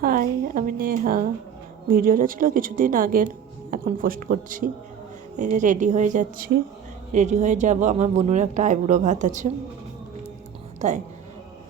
High, আমি নেহা। ভিডিওটা ছিল কিছুদিন আগের, এখন পোস্ট করছি। এই যে রেডি হয়ে যাচ্ছি, রেডি হয়ে যাব। আমার বোনের একটা আইবুড়ো ভাত আছে, তাই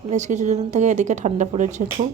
বেশ কিছুদিন থেকে এদিকে ঠান্ডা পড়েছে খুব।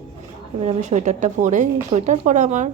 এবার আমি সোয়েটারটা পরে, সোয়েটার পরা আমার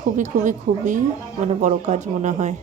খুবই খুবই খুবই মানে বড় কাজ মনে হয়।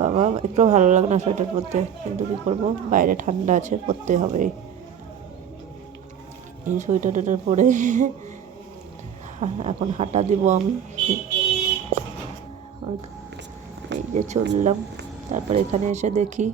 বাবা, একটু ভালো লাগে না সোয়েটার পরতে, কিন্তু কী করবো, বাইরে ঠান্ডা আছে, পরতে হবে। এই সোয়েটার পরে এখন হাঁটা দিব আমি। এই যে চললাম। তারপর এখানে এসে দেখি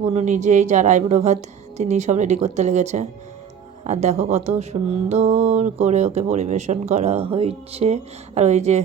বুনু নিজেই, যার আইবুড়ো ভাত, তিনি সব রেডি করতে লেগেছে। আর দেখো কত সুন্দর করে ওকে পরিবেশন করা হয়েছে। আর ওই যে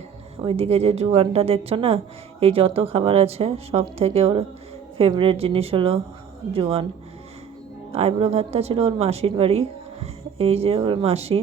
ওইদিকে যে জোয়ানটা দেখছো না, এই যত খাবার আছে সব থেকে ওর ফেভারিট জিনিস হলো জোয়ান। আইবুড়ো ভাতটা ছিল ওর মাসির বাড়ি। এই যে ওর মাসি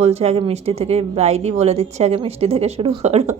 বলছে আগে মিষ্টি থেকে, ব্রাইডই বলে দিচ্ছে আগে মিষ্টি থেকে শুরু করো।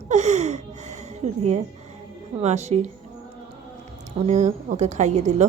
দিয়ে মাসি উনি ওকে খাইয়ে দিল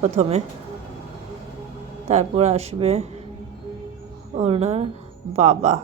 প্রথমে। তারপর আসবে ওনার বাবা,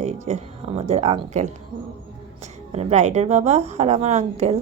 এই যে আমাদের আঙ্কেল, মানে ব্রাইডের বাবা আর আমার আঙ্কেল।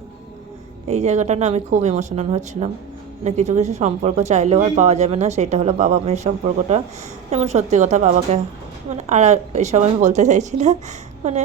এই জায়গাটা না আমি খুব ইমোশনাল হচ্ছিলাম। মানে কিছু কিছু সম্পর্ক চাইলেও আর পাওয়া যাবে না, সেটা হলো বাবা মেয়ের সম্পর্কটা। যেমন সত্যি কথা, বাবাকে মানে আর এইসব আমি বলতে চাইছি না, মানে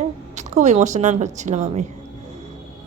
খুব ইমোশনাল হচ্ছিলাম আমি।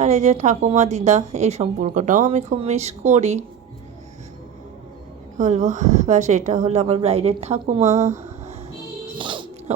আর এই যে ঠাকুমা দিদা, এই সম্পর্কটাও আমি খুব মিস করি, বলবো। ব্যাস, এটা হলো আমার ব্রাইডের ঠাকুমা।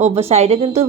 ও সাইডে কিন্তু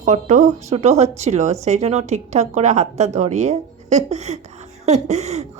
ফটো শ্যুটও হচ্ছিল, সেই জন্য ঠিকঠাক করে হাতটা ধরিয়ে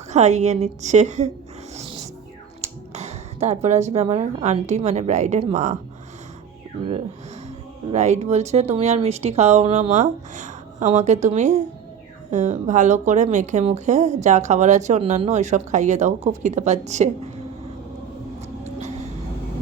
খাইয়ে নিচ্ছে। তারপর আসবে আমার আন্টি, মানে ব্রাইডের মা। ব্রাইড বলছে, তুমি আর মিষ্টি খাও না মা, আমাকে তুমি ভালো করে মেখে মুখে যা খাবার আছে অন্যান্য ওইসব খাইয়ে দাও, খুব খিদে পাচ্ছে।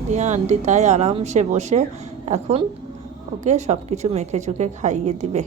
দিয়ে আন্টি তাই আরামসে বসে এখন ওকে সব কিছু মেখে চুখে খাইয়ে দিবে।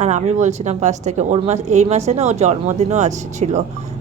আর আমি বলছিলাম পাশ থেকে, ওর এই মাসে না ওর জন্মদিনও ছিল।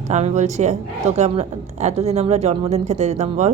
তা আমি বলছি, তোকে আমরা এতদিন আমরা জন্মদিন খেতে যেতাম বল।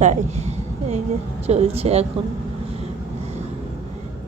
তাই এই যে চলছে এখন।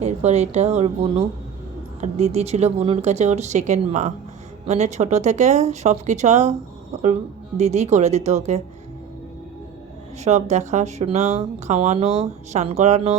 এরপর এটা ওর বুনু, আর দিদি ছিল বুনুর কাছে ওর সেকেন্ড মা। মানে ছোট থেকে সব কিছু ওর দিদিই করে দিত ওকে, সব দেখাশোনা, খাওয়ানো, স্নান করানো।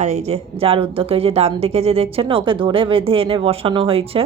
আর এই যে যার উদ্যোগে, ওই যে ডান দিকে যে দেখছেন না, ওকে ধরে বেঁধে এনে বসানো হয়েছে।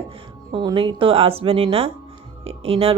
উনি তো আসবেনই না, ইনার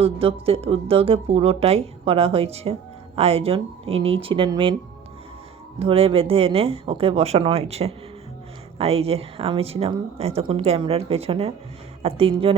উদ্যোগে পুরোটাই করা হয়েছে আয়োজন। ইনিই ছিলেন মেন, ধরে বেঁধে এনে ওকে বসানো হয়েছে। আর এই যে আমি ছিলাম এতক্ষণ ক্যামেরার পেছনে, আর তিনজনে